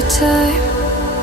Every time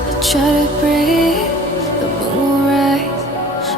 I try to breathe, the moon will rise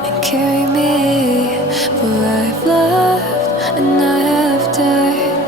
and carry me. For I've loved and I have died.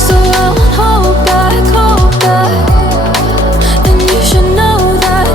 So I won't hold back, hold back. And you should know that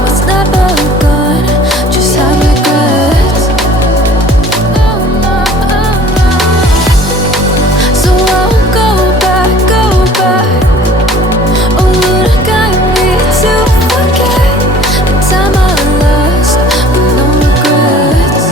what's never gone just have regrets. So I won't go back, go back. Oh, would I guide me to forget the time I lost with no regrets?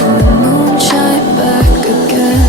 And the moon shine back again.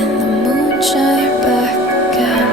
And the moon shine back again.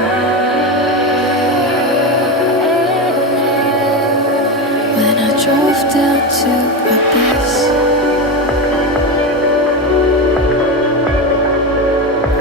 When I drove down to abyss,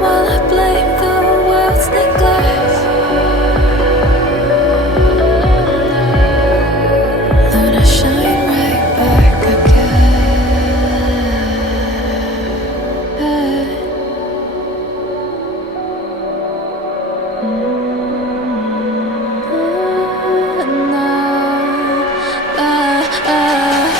while I blame the world's neglect, then I shine right back again.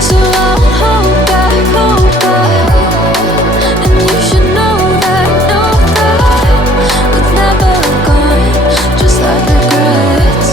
So I won't hold back, hold back. And you should know that what's never gone just like regrets.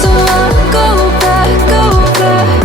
So I won't go back, go back.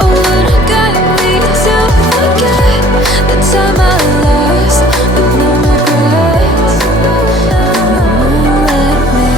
Oh, would I guide me to forget the time I lost with no regrets? And the moon let me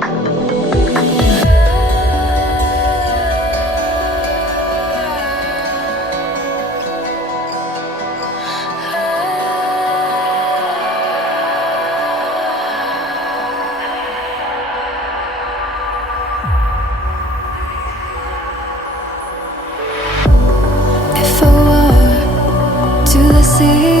if I walk to the sea,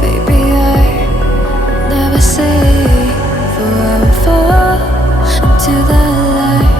baby, I never say, for I will fall into the light.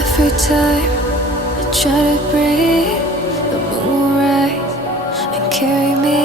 Every time I try to breathe, the moon will rise and carry me.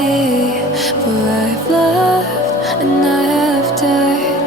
For I've loved and I have died.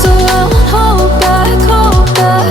So I won't hold back, hold back.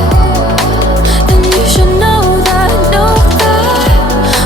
And you should know that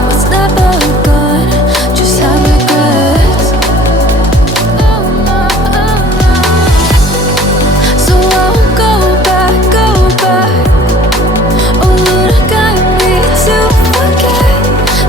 what's never gone just have regrets. So I won't go back, go back. Oh, would I guide me to forget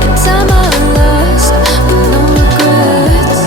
the time I lost with no regrets?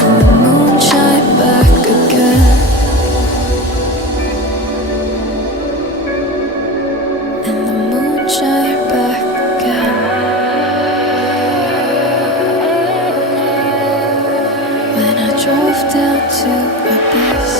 And the moon shine back again. And the moon shine back again. When I drove down to abyss,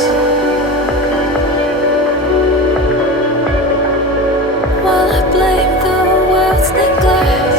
while I blame the world's neglect,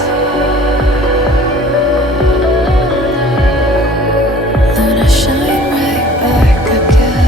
then I shine right back again.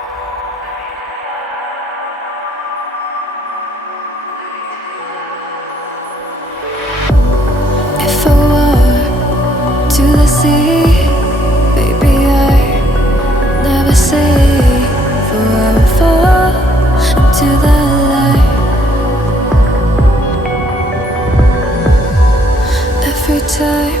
time.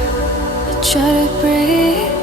I try to breathe.